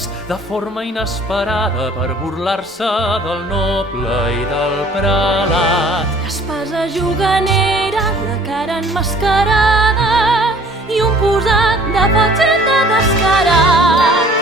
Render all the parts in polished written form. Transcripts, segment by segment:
pas de forma inesperada per burlar-se del noble i del prelat. L'espasa juganera, la cara enmascarada i un posat de fatxenda descarat.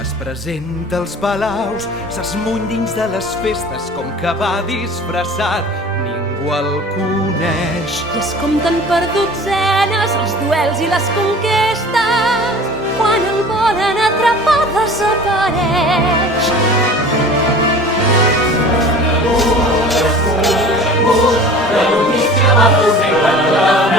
Es presenta als palaus, s'esmuny dins de les festes com que va disfressat, ningú el coneix. I es compten per dotzenes els duels i les conquestes, quan el volen atrapar desapareix.